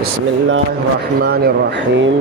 بسم اللہ الرحمن الرحیم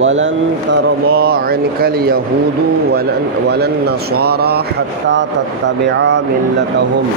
ولن ترضى عنك اليهود ولا النصارى حتى تتبع ملتهم،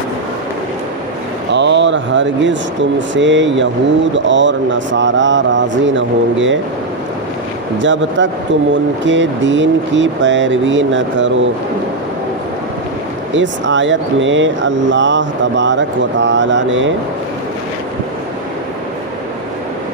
اور ہرگز تم سے یہود اور نصارہ راضی نہ ہوں گے جب تک تم ان کے دین کی پیروی نہ کرو۔ اس آیت میں اللہ تبارک و تعالی نے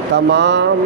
تمام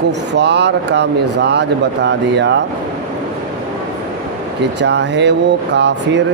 کفار کا مزاج بتا دیا کہ چاہے وہ کافر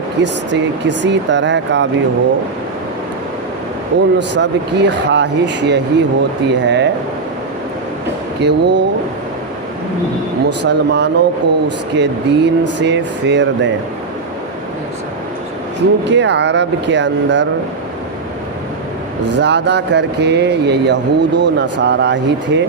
کسی طرح کا بھی ہو، ان سب کی خواہش یہی ہوتی ہے کہ وہ مسلمانوں کو اس کے دین سے پھیر دیں۔ چونکہ عرب کے اندر زیادہ کر کے یہ یہود و نصارہ ہی تھے،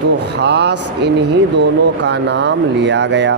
تو خاص انہی دونوں کا نام لیا گیا،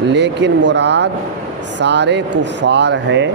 لیکن مراد سارے کفار ہیں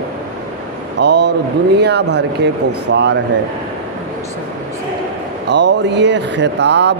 اور دنیا بھر کے کفار ہیں۔ اور یہ خطاب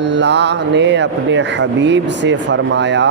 اللہ نے اپنے حبیب سے فرمایا،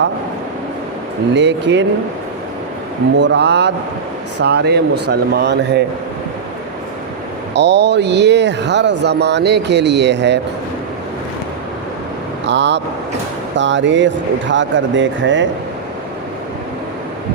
لیکن مراد سارے مسلمان ہیں، اور یہ ہر زمانے کے لیے ہے۔ آپ تاریخ اٹھا کر دیکھیں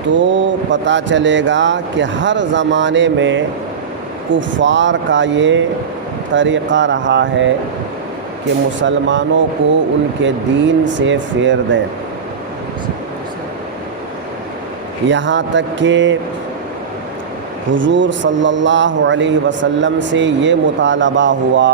تو پتہ چلے گا کہ ہر زمانے میں کفار کا یہ طریقہ رہا ہے کہ مسلمانوں کو ان کے دین سے پھیر دیں، یہاں تک کہ حضور صلی اللہ علیہ وسلم سے یہ مطالبہ ہوا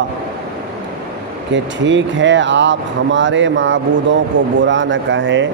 کہ ٹھیک ہے آپ ہمارے معبودوں کو برا نہ کہیں،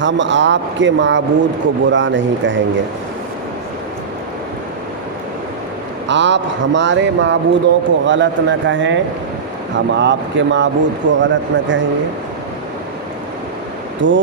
ہم آپ کے معبود کو برا نہیں کہیں گے۔ آپ ہمارے معبودوں کو غلط نہ کہیں، ہم آپ کے معبود کو غلط نہ کہیں گے۔ تو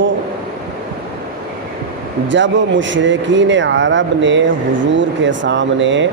جب مشرکین عرب نے حضور کے سامنے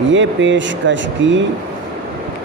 یہ پیشکش کی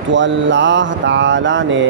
تو اللہ تعالی نے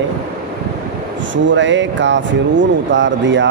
سورہ کافرون اتار دیا،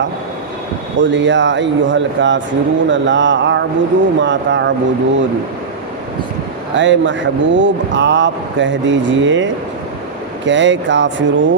قُلْ يَا أَيُّهَا الْكَافِرُونَ لَا أَعْبُدُ مَا تَعْبُدُونَ، اے محبوب آپ کہہ دیجئے کہ اے کافرو،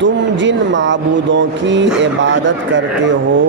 تم جن معبودوں کی عبادت کرتے ہو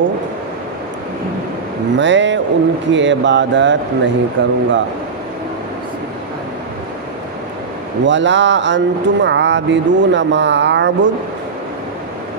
میں ان کی عبادت نہیں کروں گا، وَلَا أَنْتُمْ عَابِدُونَ مَا أَعْبُدُ،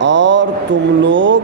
اور تم لوگ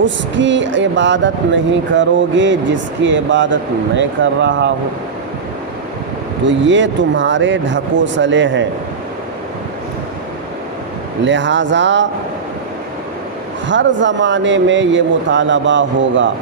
اس کی عبادت نہیں کرو گے جس کی عبادت میں کر رہا ہوں۔ تو یہ تمہارے ڈھکوسلے ہیں، لہٰذا ہر زمانے میں یہ مطالبہ ہوگا،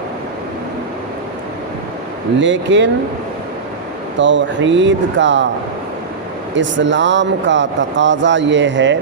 لیکن توحید کا، اسلام کا تقاضا یہ ہے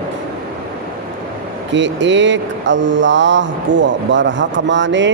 کہ ایک اللہ کو برحق مانے،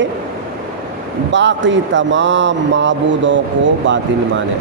باقی تمام معبودوں کو باطل مانے۔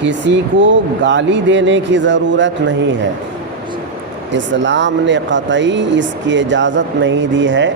کسی کو گالی دینے کی ضرورت نہیں ہے، اسلام نے قطعی اس کی اجازت نہیں دی ہے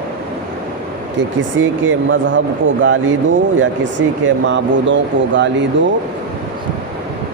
کہ کسی کے مذہب کو گالی دو یا کسی کے معبودوں کو گالی دو،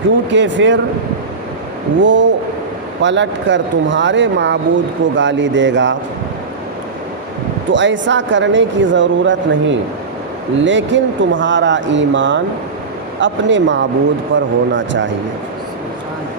کیونکہ پھر وہ پلٹ کر تمہارے معبود کو گالی دے گا۔ تو ایسا کرنے کی ضرورت نہیں، لیکن تمہارا ایمان اپنے معبود پر ہونا چاہیے،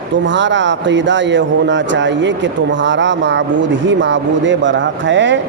تمہارا عقیدہ یہ ہونا چاہیے کہ تمہارا معبود ہی معبود برحق ہے،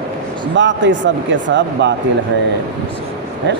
باقی سب کے سب باطل ہیں۔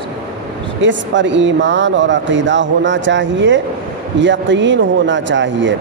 اس پر ایمان اور عقیدہ ہونا چاہیے، یقین ہونا چاہیے۔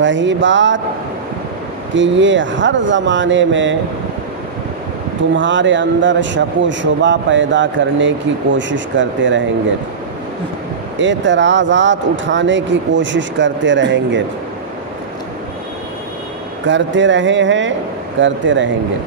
رہی بات کہ یہ ہر زمانے میں تمہارے اندر شک و شبہ پیدا کرنے کی کوشش کرتے رہیں گے، اعتراضات اٹھانے کی کوشش کرتے رہیں گے، کرتے رہے ہیں، کرتے رہیں گے۔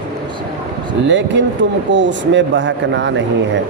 لیکن تم کو اس میں بہکنا نہیں ہے،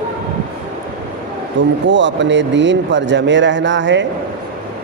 تم کو اپنے دین پر جمے رہنا ہے،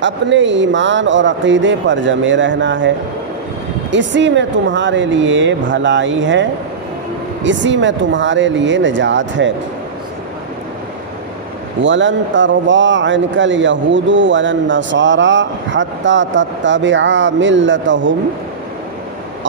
اپنے ایمان اور عقیدے پر جمے رہنا ہے، اسی میں تمہارے لیے بھلائی ہے، اسی میں تمہارے لیے نجات ہے۔ وَلَن تَرْضَىٰ عَنْكَ الْيَهُودُ وَلَا النَّصَارَىٰ حَتَّىٰ تَتَّبِعَ مِلَّتَهُمْ،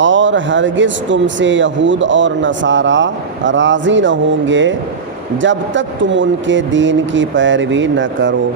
اور ہرگز تم سے یہود اور نصارہ راضی نہ ہوں گے جب تک تم ان کے دین کی پیروی نہ کرو۔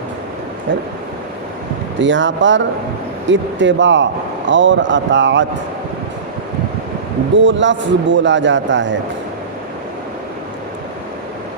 تو یہاں پر اتباع اور اطاعت دو لفظ بولا جاتا ہے۔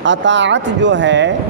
اطاعت جو ہے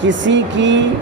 کسی کی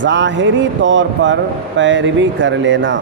ظاہری طور پر پیروی کر لینا،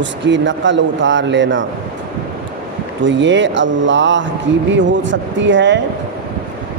اس کی نقل اتار لینا، تو یہ اللہ کی بھی ہو سکتی ہے،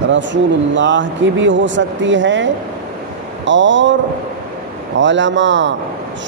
رسول اللہ کی بھی ہو سکتی ہے، اور علماء،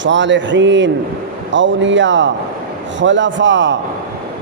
صالحین، اولیاء، خلفاء،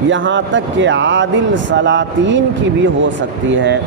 یہاں تک کہ عادل سلاطین کی بھی ہو سکتی ہے۔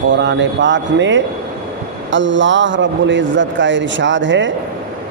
قرآن پاک میں اللہ رب العزت کا ارشاد ہے،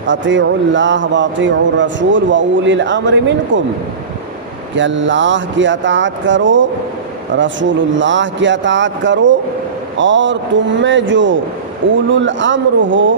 اطیعوا اللہ واطیعوا الرسول واولی الامر منکم، کہ اللہ کی اطاعت کرو، رسول اللہ کی اطاعت کرو، اور تم میں جو اولو الامر ہو،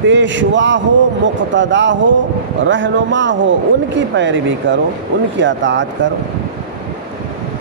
پیشوا ہو، مقتدا ہو، رہنما ہو، ان کی پیروی کرو، ان کی اطاعت کرو۔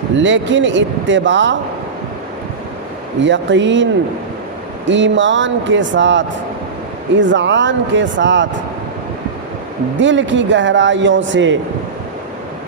لیکن اتباع یقین، ایمان کے ساتھ، اذعان کے ساتھ، دل کی گہرائیوں سے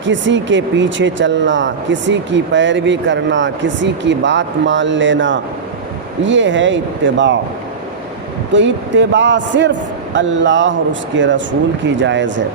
کسی کے پیچھے چلنا، کسی کی پیروی کرنا، کسی کی بات مان لینا، یہ ہے اتباع۔ تو اتباع صرف اللہ اور اس کے رسول کی جائز ہے۔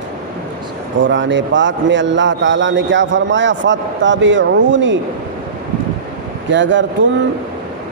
قرآن پاک میں اللہ تعالیٰ نے کیا فرمایا؟ فَاتَّبِعُونِی، کہ اگر تم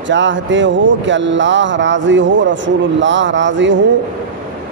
چاہتے ہو کہ اللہ راضی ہو، رسول اللہ راضی ہوں،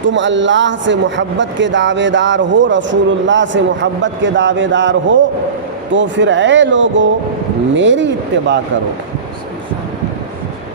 تم اللہ سے محبت کے دعوے دار ہو، رسول اللہ سے محبت کے دعوے دار ہو، تو پھر اے لوگو میری اتباع کرو۔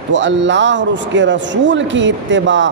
تو اللہ اور اس کے رسول کی اتباع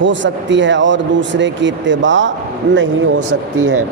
ہو سکتی ہے اور دوسرے کی اتباع نہیں ہو سکتی ہے۔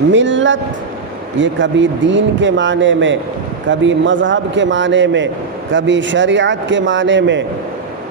ملت یہ کبھی دین کے معنی میں، کبھی مذہب کے معنی میں، کبھی شریعت کے معنی میں،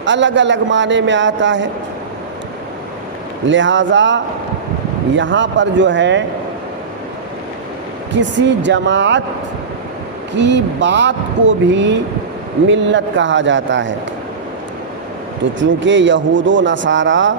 الگ الگ معنی میں آتا ہے۔ لہٰذا یہاں پر جو ہے کسی جماعت کی بات کو بھی ملت کہا جاتا ہے۔ تو چونکہ یہود و نصارہ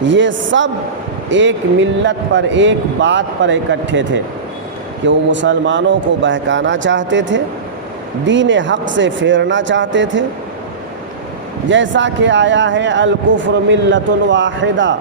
یہ سب ایک ملت پر، ایک بات پر اکٹھے تھے کہ وہ مسلمانوں کو بہکانا چاہتے تھے، دین حق سے پھیرنا چاہتے تھے، جیسا کہ آیا ہے الکفر ملت واحدہ،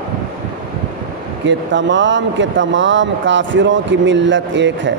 کہ تمام کے تمام کافروں کی ملت ایک ہے۔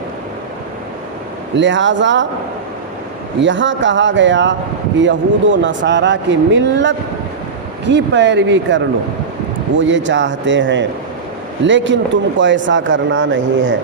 لہٰذا یہاں کہا گیا کہ یہود و نصارہ کی ملت کی پیروی کر لو، وہ یہ چاہتے ہیں، لیکن تم کو ایسا کرنا نہیں ہے۔